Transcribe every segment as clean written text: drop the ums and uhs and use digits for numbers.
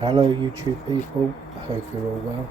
Hello YouTube people, I hope you're all well.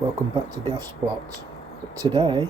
Welcome back to Gaff's Plot. Today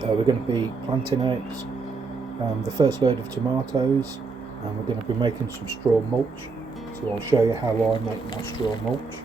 we're going to be planting out the first load of tomatoes, and we're going to be making some straw mulch. So I'll show you how I make my straw mulch.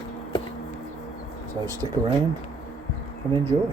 So stick around and enjoy.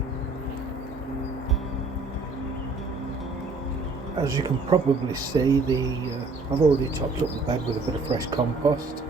As you can probably see, I've already topped up the bed with a bit of fresh compost.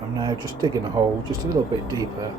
I'm now just digging a hole just a little bit deeper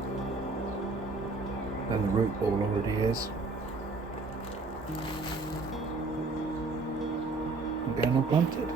than the root ball already is. And getting them planted.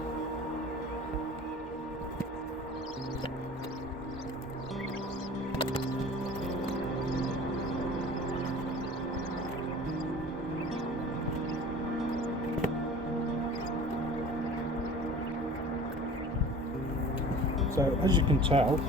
So as you can tell,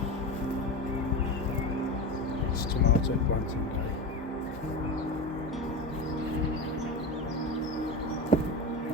it's tomato planting day.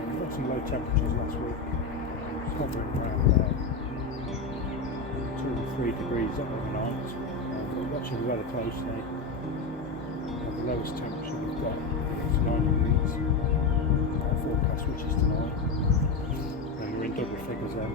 We got some low temperatures last week. It's hovering around 2 to 3 degrees overnight. Watching the weather closely, the lowest temperature we've got is 9 degrees. Our forecast, which is tonight, and we're in double figures then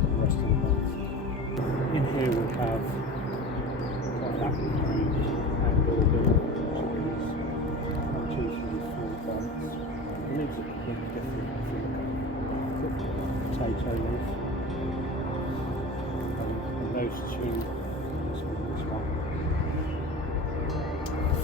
for the rest of the month. In here we have quite apple trees and all the chickens, 1, 2, 3, 4 plants. I believe that the pink different potato leaf, and those two, this one,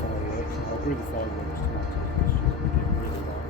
fireworks. And I grew the fireworks tomatoes this year, we did really well.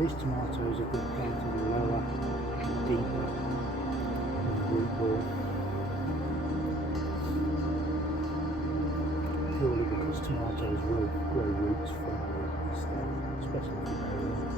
These tomatoes have been planted lower and deeper in the root ball, purely because tomatoes will grow roots from the stem, especially if you grow them.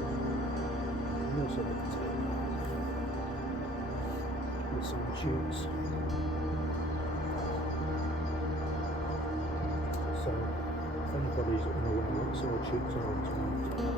And also the potato with some shoots. So if anybody's unaware what sort of shoots are on tomatoes,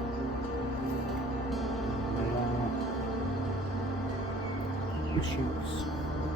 the shoots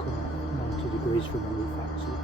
come 90 degrees from the leaf axil.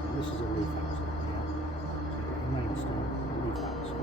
So this is a leaf axil here. So you've got the main stem, the leaf axil.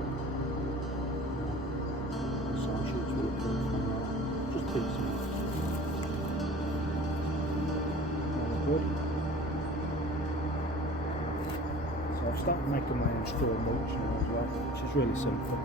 The side shoots will appear from there. Just decent. Good. So I've started making my own straw mulch now as well, which is really simple.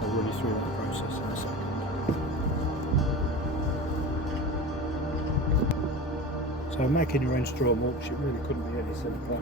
I'll run you through that process in a second. So making your own straw mulch, it really couldn't be any simpler.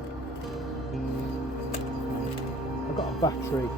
I've got a battery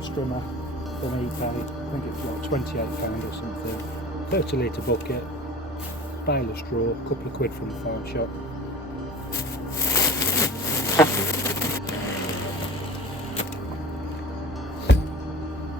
strimmer from eBay. I think it's like £28 or something. 30 litre bucket, bale of straw, a couple of quid from the farm shop.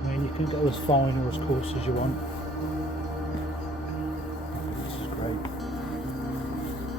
I mean, you can go as fine or as coarse as you want.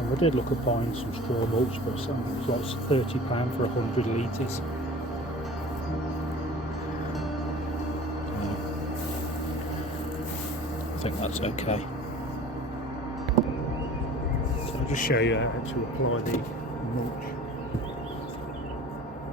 I did look at buying some straw mulch, but it was like £30 for 100 litres. I think that's okay. So I'll just show you how to apply the mulch.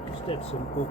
It's dead simple.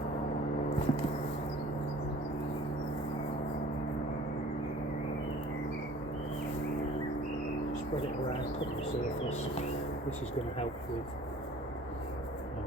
Spread it around, cover the surface. This is going to help with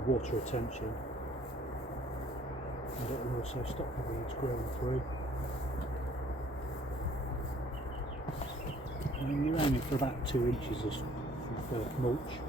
water retention, and it will also stop the weeds growing through. And you're aiming for about 2 inches of mulch.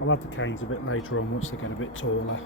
I'll add the canes a bit later on once they get a bit taller.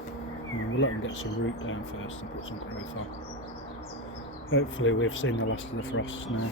And we'll let them get some root down first and put some growth on. Hopefully we've seen the last of the frosts now.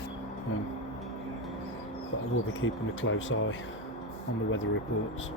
But I will be keeping a close eye on the weather reports.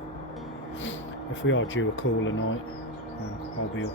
if we are due a cooler night, I'll be up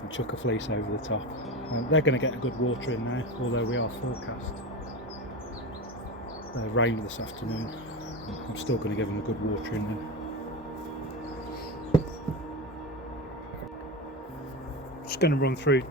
and chuck a fleece over the top. They're going to get a good water in now, although we are forecast rain this afternoon. I'm still going to give them a good water in them. Just going to run through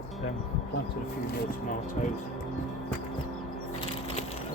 planted a few more tomatoes.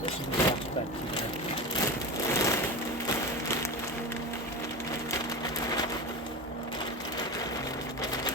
This is the last bed today.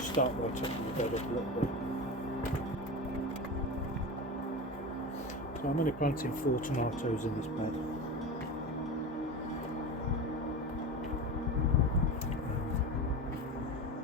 Start by taking the bed up a little bit. So I'm only planting 4 tomatoes in this bed.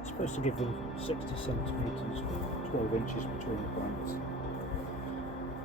Supposed to give them 60 centimetres, 12 inches between the plants.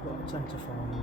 But I tend to find the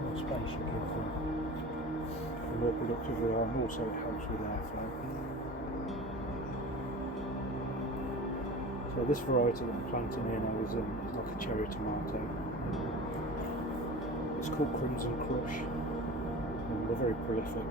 more space you give them, the more productive they are, and also it helps with airflow. So this variety that I'm planting here now is like a cherry tomato. It's called Crimson Crush, and they're very prolific.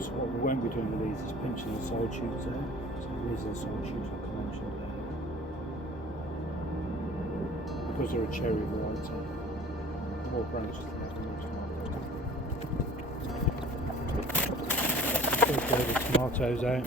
So what we won't be doing with these is pinching the side shoots there. So these are the side shoots like I mentioned earlier. Because they're a cherry variety, the more branches they have, the more tomatoes. Let's go the tomatoes out.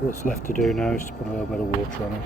What's left to do now is to put a little bit of water on them.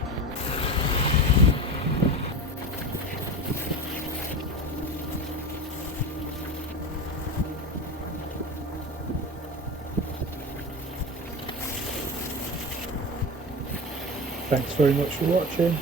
Thanks very much for watching.